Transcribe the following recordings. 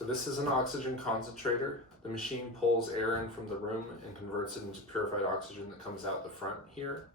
So this is an oxygen concentrator. The machine pulls air in from the room and converts it into purified oxygen that comes out the front here.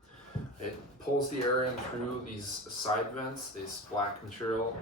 It pulls the air in through these side vents, this black material.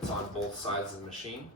It's on both sides of the machine.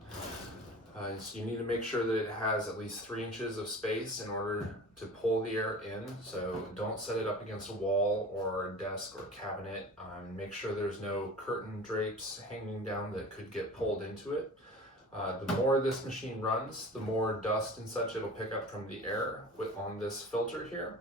So you need to make sure that it has at least 3 inches of space in order to pull the air in. So don't set it up against a wall or a desk or cabinet. Make sure there's no curtain drapes hanging down that could get pulled into it. The more this machine runs, the more dust and such it'll pick up from the air on this filter here.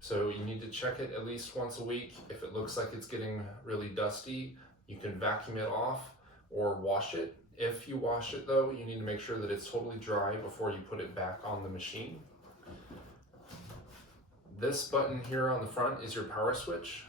So you need to check it at least once a week. If it looks like it's getting really dusty, you can vacuum it off or wash it. If you wash it though, you need to make sure that it's totally dry before you put it back on the machine. This button here on the front is your power switch.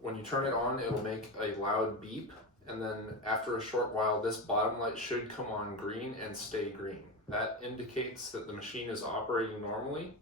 When you turn it on, it'll make a loud beep, and then after a short while, this bottom light should come on green and stay green. That indicates that the machine is operating normally.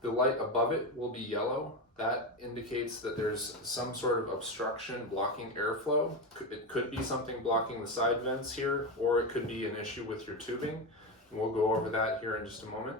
The light above it will be yellow. That indicates that there's some sort of obstruction blocking airflow. It could be something blocking the side vents here, or it could be an issue with your tubing. And we'll go over that here in just a moment.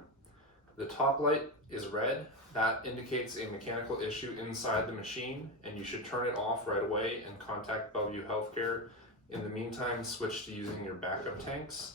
The top light is red. That indicates a mechanical issue inside the machine, and you should turn it off right away and contact Bellevue Healthcare. In the meantime, switch to using your backup tanks.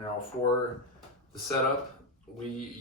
Now for the setup, we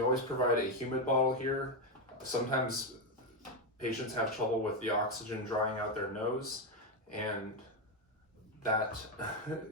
always provide a humid bottle here. Sometimes patients have trouble with the oxygen drying out their nose, and that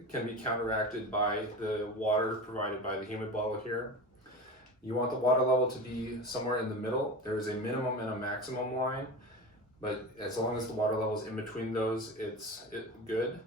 can be counteracted by the water provided by the humid bottle here. You want the water level to be somewhere in the middle. There's a minimum and a maximum line, but as long as the water level is in between those, it's good.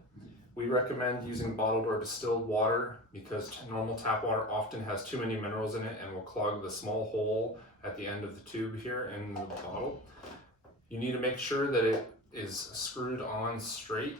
We recommend using bottled or distilled water because normal tap water often has too many minerals in it and will clog the small hole at the end of the tube here in the bottle. You need to make sure that it is screwed on straight.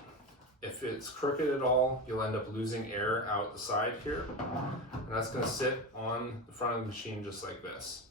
If it's crooked at all, you'll end up losing air out the side here. And that's going to sit on the front of the machine just like this.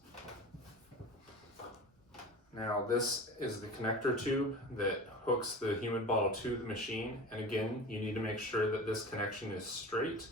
Now this is the connector tube that hooks the humid bottle to the machine, and again you need to make sure that this connection is straight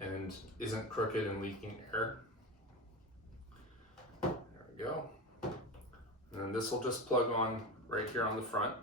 and isn't crooked and leaking air. There we go. And then this will just plug on right here on the front.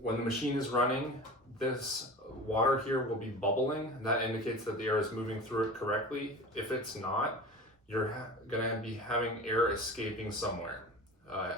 When the machine is running, this water here will be bubbling. That indicates that the air is moving through it correctly. If it's not, you're gonna be having air escaping somewhere,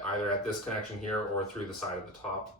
either at this connection here or through the side of the top,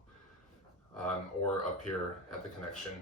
or up here at the connection.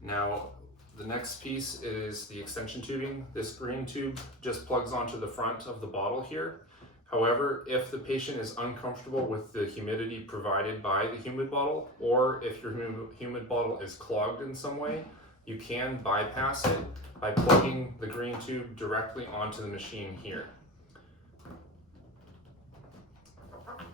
Now, the next piece is the extension tubing. This green tube just plugs onto the front of the bottle here. However, if the patient is uncomfortable with the humidity provided by the humid bottle, or if your humid bottle is clogged in some way, you can bypass it by plugging the green tube directly onto the machine here.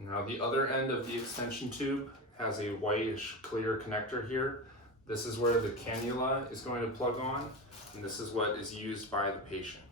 Now the other end of the extension tube has a whitish clear connector here. This is where the cannula is going to plug on, and this is what is used by the patient.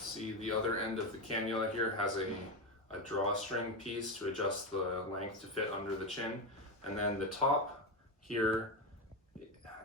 See, the other end of the cannula here has a drawstring piece to adjust the length to fit under the chin, and then the top here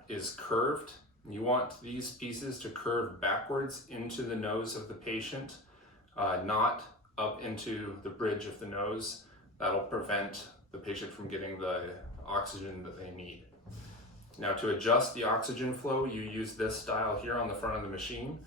is curved. You want these pieces to curve backwards into the nose of the patient, not up into the bridge of the nose. That'll prevent the patient from getting the oxygen that they need. Now, to adjust the oxygen flow, you use this dial here on the front of the machine.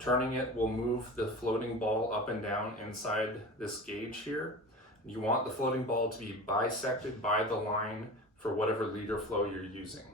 Turning it will move the floating ball up and down inside this gauge here. You want the floating ball to be bisected by the line for whatever liter flow you're using.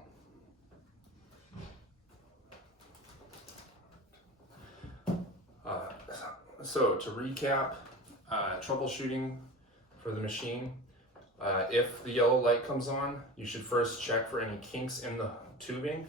So to recap, troubleshooting for the machine, if the yellow light comes on, you should first check for any kinks in the tubing.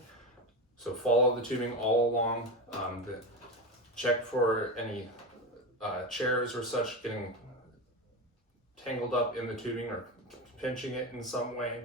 So follow the tubing all along, check for any chairs or such getting tangled up in the tubing or pinching it in some way.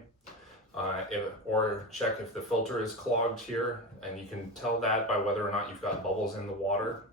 or check if the filter is clogged here, and you can tell that by whether or not you've got bubbles in the water.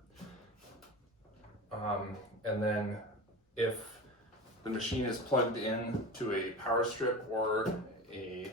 And then if the machine is plugged in to a power strip or a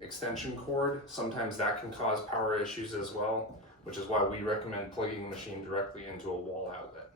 extension cord, sometimes that can cause power issues as well, which is why we recommend plugging the machine directly into a wall outlet.